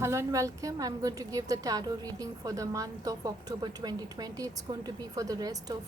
Hello and welcome. I'm going to give the tarot reading for the month of October 2020. It's going to be for the rest of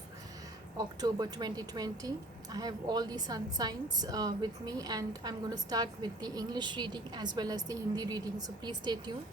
October 2020. I have all the sun signs with me, and I'm going to start with the English reading as well as the Hindi reading. So please stay tuned.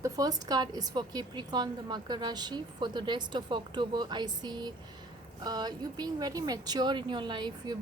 The first card is for Capricorn, the Makar Rashi. For the rest of October, I see you being very mature in your life. You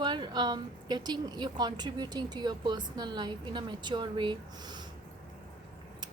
are you're contributing to your personal life in a mature way.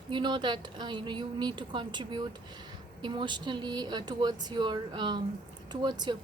You know that you need to contribute emotionally towards your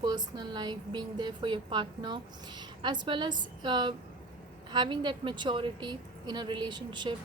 personal life, being there for your partner, as well as having that maturity in a relationship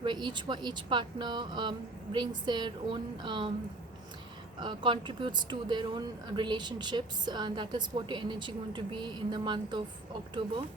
where each partner brings their own contributes to their own relationships. That is what your energy going to be in the month of October.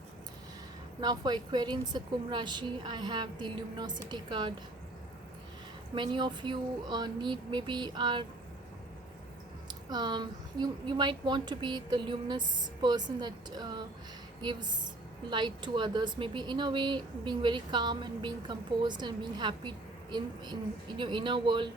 Now for Aquarians, the Kumbh Rashi, I have the Luminosity card. Many of you need maybe are you might want to be the luminous person that gives light to others, maybe in a way being very calm and being composed and being happy in your inner world,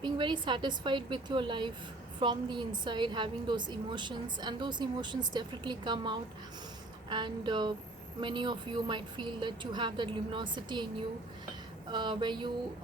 being very satisfied with your life from the inside, having those emotions, and those emotions definitely come out. And many of you might feel that you have that luminosity in you, where you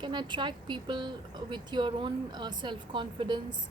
can attract people with your own self-confidence,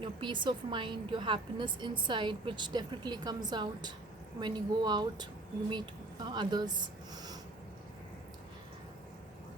your peace of mind, your happiness inside, which definitely comes out when you go out, you meet others.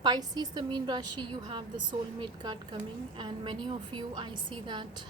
Pisces, the Meen Rashi, you have the soulmate card coming, and many of you, I see that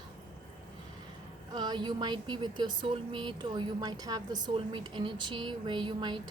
you might be with your soulmate, or you might have the soulmate energy where you might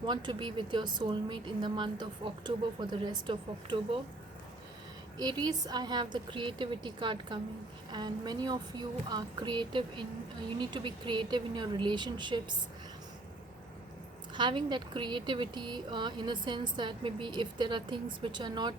want to be with your soulmate in the month of October for the rest of October. Aries, I have the creativity card coming, and many of you are creative you need to be creative in your relationships, having that creativity in a sense that maybe if there are things which are not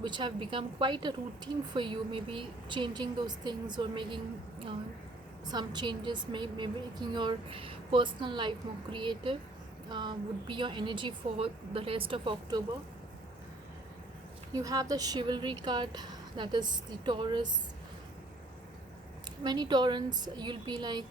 which have become quite a routine for you, maybe changing those things or making some changes, maybe making your personal life more creative would be your energy for the rest of October. You have the chivalry card, that is the Taurus. Many Taurans, you'll be like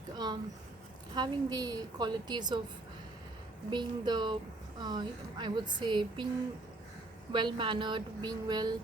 having the qualities of being the I would say being well mannered, being well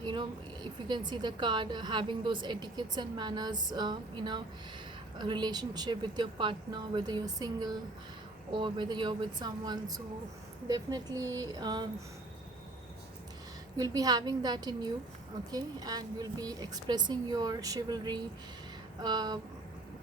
if you can see the card, having those etiquettes and manners in a relationship with your partner, whether you're single or whether you're with someone. So definitely you'll be having that in you, okay, and you'll be expressing your chivalry uh,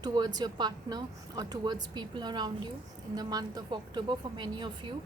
towards your partner or towards people around you in the month of October for many of you.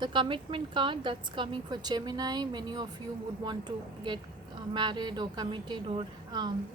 The commitment card, that's coming for Gemini. Many of you would want to get married or committed, or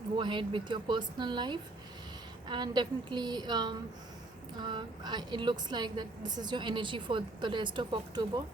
go ahead with your personal life, and definitely it looks like that this is your energy for the rest of October.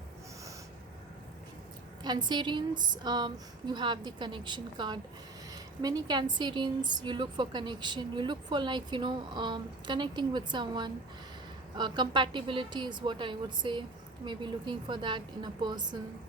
Cancerians, you have the connection card. Many Cancerians, you look for connection, you look for connecting with someone. Compatibility is what I would say, maybe looking for that in a person,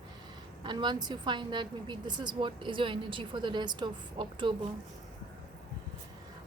and once you find that, maybe this is what is your energy for the rest of October.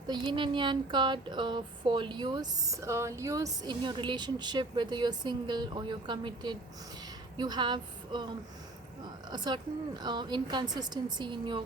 The yin and yang card for Leos. Leos, in your relationship, whether you're single or you're committed, you have a certain inconsistency in your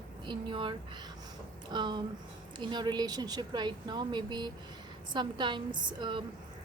relationship right now. Maybe sometimes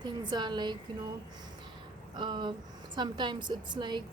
things are like sometimes it's like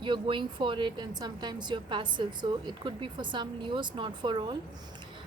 you're going for it and sometimes you're passive. So it could be for some Leos, not for all.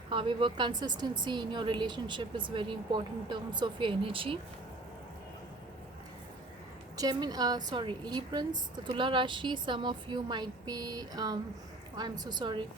However, consistency in your relationship is very important in terms of your energy. Librans, the Tula Rashi, some of you might be, I'm so sorry,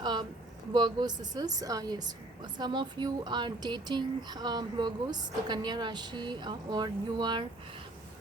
Virgos, this is, yes, some of you are dating Virgos, the Kanya Rashi, or you are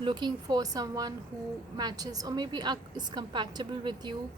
looking for someone who matches or maybe is compatible with you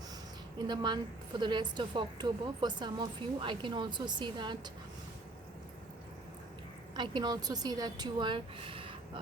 in the month for the rest of October. For some of you, I can also see that you are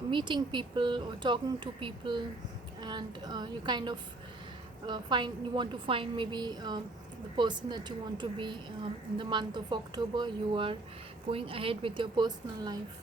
meeting people or talking to people, and you kind of you want to find maybe the person that you want to be in the month of October. You are going ahead with your personal life.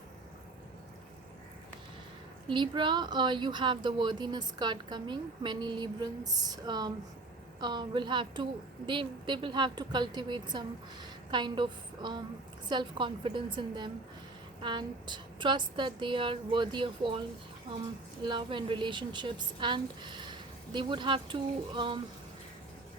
Libra, you have the worthiness card coming. Many Librans will have to they will have to cultivate some kind of self confidence in them, and trust that they are worthy of all love and relationships, and they would have to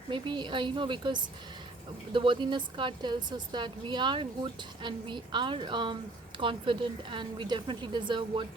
maybe because the worthiness card tells us that we are good and we are confident, and we definitely deserve what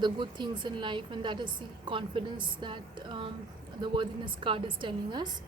the good things in life, and that is the confidence that the worthiness card is telling us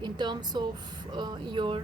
in terms of your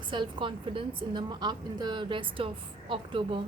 self confidence in the rest of October.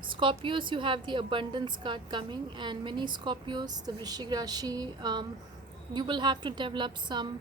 Scorpios, you have the abundance card coming, and many Scorpios, the Vrishig Rashi, you will have to develop some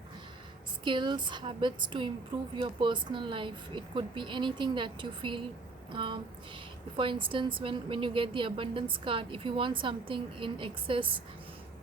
skills, habits to improve your personal life. It could be anything that you feel. For instance, when you get the abundance card, if you want something in excess,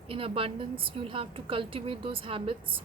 in abundance, you'll have to cultivate those habits,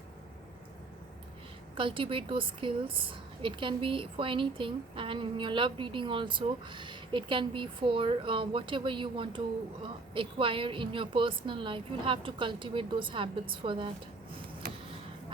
cultivate those skills. It can be for anything, and in your love reading also, it can be for whatever you want to acquire in your personal life. You'll have to cultivate those habits for that.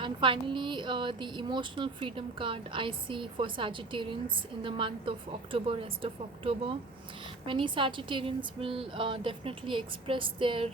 And finally, the emotional freedom card I see for Sagittarians in the month of October, rest of October. Many Sagittarians will definitely express their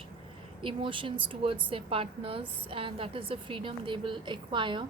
emotions towards their partners, and that is the freedom they will acquire,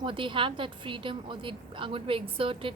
or they have that freedom, or they are going to exert it.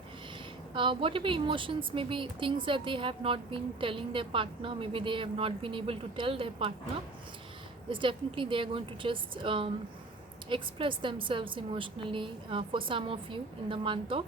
Whatever emotions, maybe things that they have not been telling their partner, maybe they have not been able to tell their partner, is definitely they are going to just express themselves emotionally for some of you in the month of,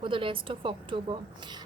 for the rest of October.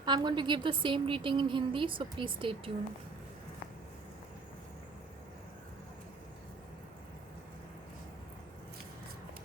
I'm going to give the same reading in Hindi, so please stay tuned.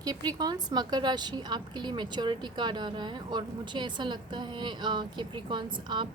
Capricorns, मकर राशि, आपके लिए maturity card आ रहा है, और मुझे ऐसा लगता है कैप्रिकॉन्स आप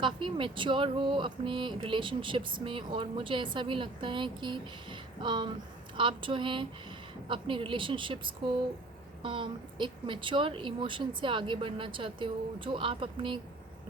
काफ़ी मैच्योर हो अपने रिलेशनशिप्स में, और मुझे ऐसा भी लगता है कि आप जो हैं अपने रिलेशनशिप्स को एक मैच्योर इमोशन से आगे बढ़ना चाहते हो। जो आप अपने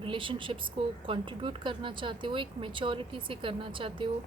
रिलेशनशिप्स को कंट्रीब्यूट करना चाहते हो, एक मैच्योरिटी से करना चाहते हो।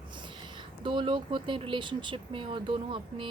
दो लोग होते हैं रिलेशनशिप में, और दोनों अपने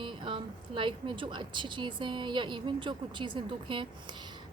लाइफ में जो अच्छी चीज़ें हैं या इवन जो कुछ चीज़ें दुख हैं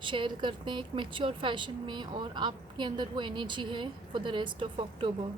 शेयर करते हैं एक मैच्योर फैशन में, और आपके अंदर वो एनर्जी है for the rest of October.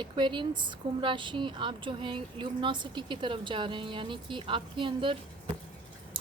Aquarians, कुंभ राशि, आप जो हैं ल्यूमिनोसिटी की तरफ जा रहे हैं, यानी कि आपके अंदर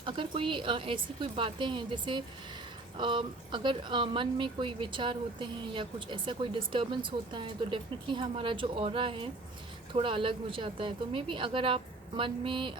अगर कोई ऐसी कोई बातें हैं, जैसे अगर मन में कोई विचार होते हैं या कुछ ऐसा कोई डिस्टर्बेंस होता है, तो डेफिनेटली हमारा जो ऑरा है थोड़ा अलग हो जाता है। तो मे बी अगर आप मन में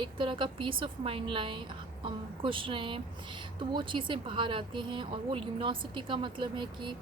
एक तरह का पीस ऑफ माइंड लाएं, खुश रहें, तो वो चीज़ें बाहर आती हैं। और वो ल्यूमिनोसिटी का मतलब है कि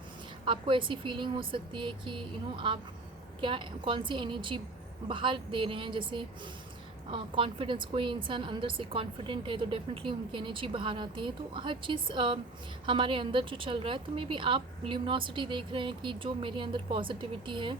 आपको ऐसी फीलिंग हो सकती है कि आप क्या कौन सी एनर्जी बाहर दे रहे हैं। जैसे कॉन्फिडेंस, कोई इंसान अंदर से कॉन्फिडेंट है तो डेफिनेटली उनकी एनर्जी बाहर आती है। तो हर चीज़ हमारे अंदर जो चल रहा है, तो मे बी आप ल्यूमिनोसिटी देख रहे हैं कि जो मेरे अंदर पॉजिटिविटी है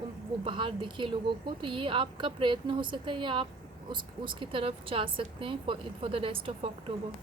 वो बाहर दिखे लोगों को। तो ये आपका प्रयत्न हो सकता है, या आप उसकी तरफ जा सकते हैं for the rest of October.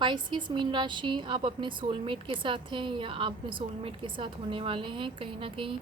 Pisces, mean राशि, आप अपने सोलमेट के साथ हैं या आप अपने सोलमेट के साथ होने वाले हैं। कहीं ना कहीं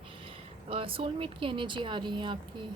सोलमेट की एनर्जी आ रही है आपकी।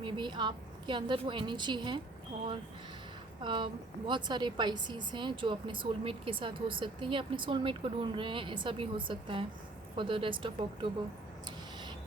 मे बी आपके अंदर वो एनर्जी है, और बहुत सारे पाइसिस हैं जो अपने सोलमेट के साथ हो सकते हैं या अपने सोलमेट को ढूंढ रहे हैं, ऐसा भी हो सकता है फॉर द रेस्ट ऑफ अक्टूबर।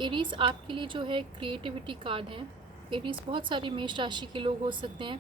एरीज, आपके लिए जो है क्रिएटिविटी कार्ड है। एरीज, बहुत सारे मेष राशि के लोग हो सकते हैं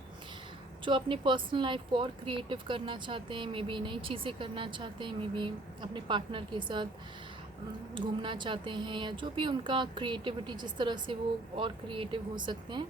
जो अपने पर्सनल लाइफ को और क्रिएटिव करना चाहते हैं, मे बी नई चीज़ें करना चाहते हैं, मे बी अपने पार्टनर के साथ घूमना चाहते हैं, या जो भी उनका क्रिएटिविटी जिस तरह से वो और क्रिएटिव हो सकते हैं।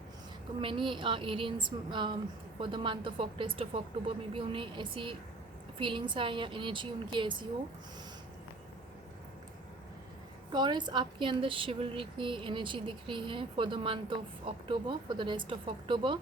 तो many Aryans for the month of rest of अक्टूबर में भी उन्हें ऐसी फीलिंग्स आए या एनर्जी उनकी ऐसी हो। टॉरस, आपके अंदर शिवलरी की एनर्जी दिख रही है for the month of October, for the rest of अक्टूबर।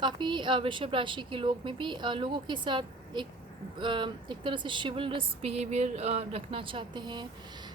काफ़ी वृषभ राशि के लोग में भी लोगों के साथ एक तरह से शिवलरस बिहेवियर रखना चाहते हैं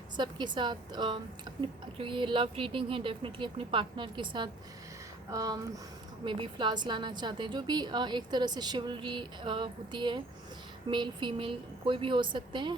सबके साथ। अपने जो ये लव रीडिंग है, डेफिनेटली अपने पार्टनर के साथ मे बी फ्लावर्स लाना चाहते हैं। जो भी एक तरह से शिवलरी होती है, मेल फीमेल कोई भी हो सकते हैं।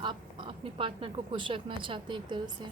आप अपने पार्टनर को खुश रखना चाहते हैं एक तरह से।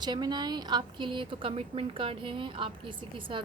जेमिनाई, आपके लिए तो कमिटमेंट कार्ड है। आप किसी के साथ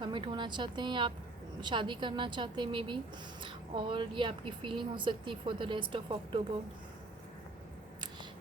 कमिट होना चाहते हैं, आप शादी करना चाहते हैं मे बी, और ये आपकी फीलिंग हो सकती है फॉर द रेस्ट ऑफ अक्टूबर।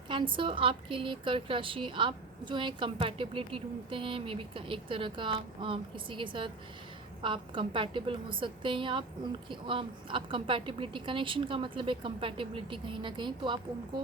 कैंसर, आपके लिए कर्क राशि, आप जो है कंपैटिबिलिटी ढूंढते हैं मे बी एक तरह का किसी के साथ आप कंपैटिबल हो सकते हैं, या आप उनकी आप कंपैटिबिलिटी, कनेक्शन का मतलब है कंपैटिबिलिटी कहीं ना कहीं, तो आप उनको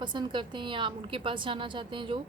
पसंद करते हैं या आप उनके पास जाना चाहते हैं जो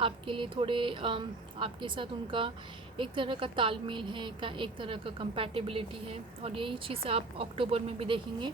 आपके लिए थोड़े आपके साथ उनका एक तरह का तालमेल है, एक तरह का कंपैटिबिलिटी है, और यही चीज़ आप अक्टूबर में भी देखेंगे।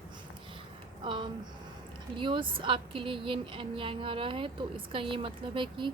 लियोस, आपके लिए यिन एंड यांग आ रहा है, तो इसका ये मतलब है कि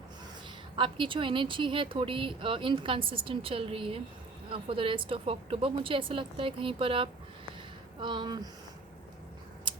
आपकी जो एनर्जी है थोड़ी इनकंसिस्टेंट चल रही है फॉर द रेस्ट ऑफ अक्टूबर। मुझे ऐसा लगता है कहीं पर आप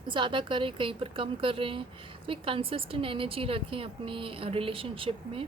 ज़्यादा करें, कहीं पर कम कर रहे हैं, तो एक कंसिस्टेंट एनर्जी रखें अपने रिलेशनशिप में,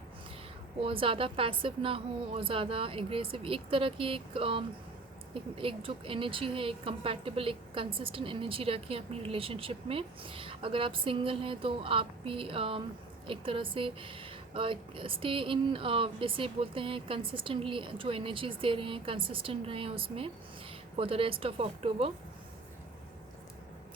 और ज़्यादा पैसिव ना हो और ज़्यादा एग्रेसिव। एक तरह की एक जो एनर्जी है, एक कंपैटिबल, एक कंसिस्टेंट एनर्जी रखें अपनी रिलेशनशिप में। अगर आप सिंगल हैं तो आप भी एक तरह से स्टे इन, जैसे बोलते हैं कंसिस्टेंटली जो एनर्जीज दे रहे हैं कंसिस्टेंट रहें उसमें फॉर द रेस्ट ऑफ अक्टूबर।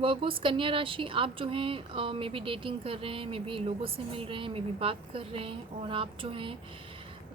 वर्गोस, कन्या राशि, आप जो हैं मे बी डेटिंग कर रहे हैं, मे बी लोगों से मिल रहे हैं, मे बी बात कर रहे हैं, और आप जो हैं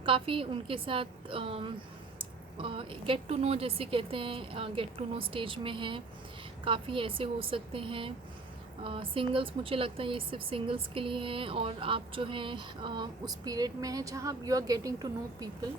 काफ़ी उनके साथ गेट टू नो, जैसे कहते हैं गेट टू नो स्टेज में हैं। काफ़ी ऐसे हो सकते हैं सिंगल्स, मुझे लगता है ये सिर्फ सिंगल्स के लिए हैं, और आप जो हैं उस पीरियड में हैं जहाँ you are getting to know people,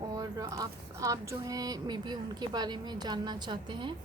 और आप जो हैं मे बी उनके बारे में जानना चाहते हैं।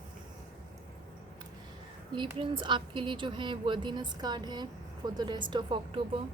लिब्रंस, आपके लिए जो है वर्दीनेस कार्ड है फॉर द रेस्ट ऑफ अक्टूबर।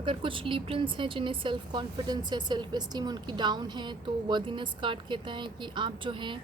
अगर कुछ लिब्रंस हैं जिन्हें सेल्फ कॉन्फिडेंस है, सेल्फ एस्टीम उनकी डाउन है, तो वर्दीनेस कार्ड कहता है कि आप जो हैं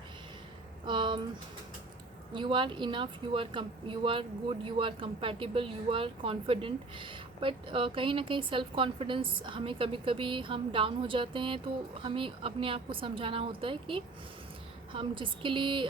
you are enough, you are good, you are compatible, you are confident. But कहीं ना कहीं सेल्फ कॉन्फिडेंस हमें कभी कभी हम डाउन हो जाते हैं, तो हमें अपने आप को समझाना होता है कि हम जिसके लिए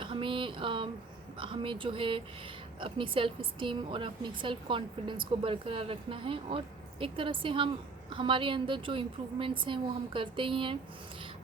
हमें जो है अपनी सेल्फ इस्टीम और अपनी सेल्फ कॉन्फिडेंस को बरकरार रखना है, और एक तरह से हमारे अंदर जो इम्प्रूवमेंट्स हैं वो हम करते ही हैं,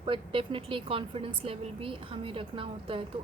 बट डेफिनेटली कॉन्फिडेंस लेवल भी हमें रखना होता है। तो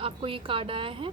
आपको ये कार्ड आया है,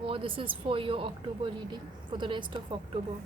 और this is for your October reading for the rest of अक्टूबर।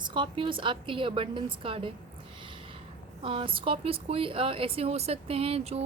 स्कॉर्पियोस, आपके लिए अबंडेंस कार्ड है। स्कॉर्पियोस कोई ऐसे हो सकते हैं जो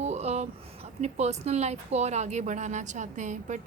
अपने पर्सनल लाइफ को और आगे बढ़ाना चाहते हैं, बट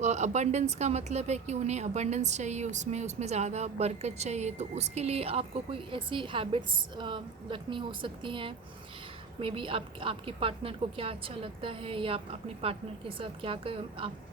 अबंडेंस का मतलब है कि उन्हें अबंडेंस चाहिए, उसमें ज़्यादा बरकत चाहिए, तो उसके लिए आपको कोई ऐसी हैबिट्स रखनी हो सकती हैं। मे बी आपके पार्टनर को क्या अच्छा लगता है, या आप अपने पार्टनर के साथ आप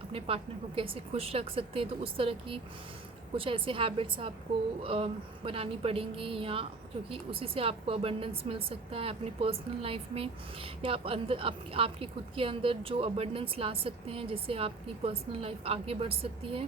अपने पार्टनर को कैसे खुश रख सकते हैं, तो उस तरह की कुछ ऐसे हैबिट्स आपको बनानी पड़ेंगी, या क्योंकि उसी से आपको अबंडेंस मिल सकता है अपनी पर्सनल लाइफ में, या आप आपके खुद के अंदर जो अबंडेंस ला सकते हैं जिससे आपकी पर्सनल लाइफ आगे बढ़ सकती है।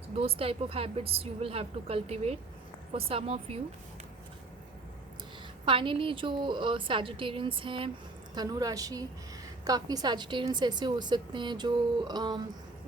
So those type of habits you will have to cultivate for some of you. Finally जो सैजिटेरियंस हैं, धनु राशि, काफ़ी सैजिटेरियंस ऐसे हो सकते हैं जो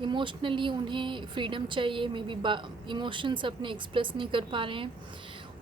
इमोशनली उन्हें फ्रीडम चाहिए, मे बी इमोशंस अपने एक्सप्रेस नहीं कर पा रहे हैं,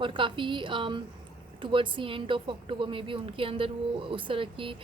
और काफ़ी towards the end of October में भी उनके अंदर वो उस तरह की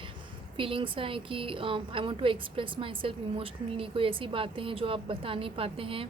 फीलिंग्स हैं कि I want to express myself emotionally. कोई ऐसी बातें हैं जो आप बता नहीं पाते हैं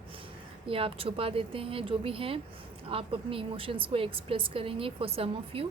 या आप छुपा देते हैं, जो भी हैं आप अपने इमोशंस को एक्सप्रेस करेंगे फॉर सम ऑफ यू।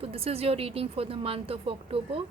तो this is your reading for the month of October.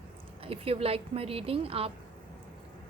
If you've liked my reading,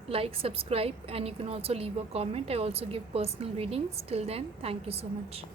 like, subscribe, and you can also leave a comment. I also give personal readings. Till then, thank you so much.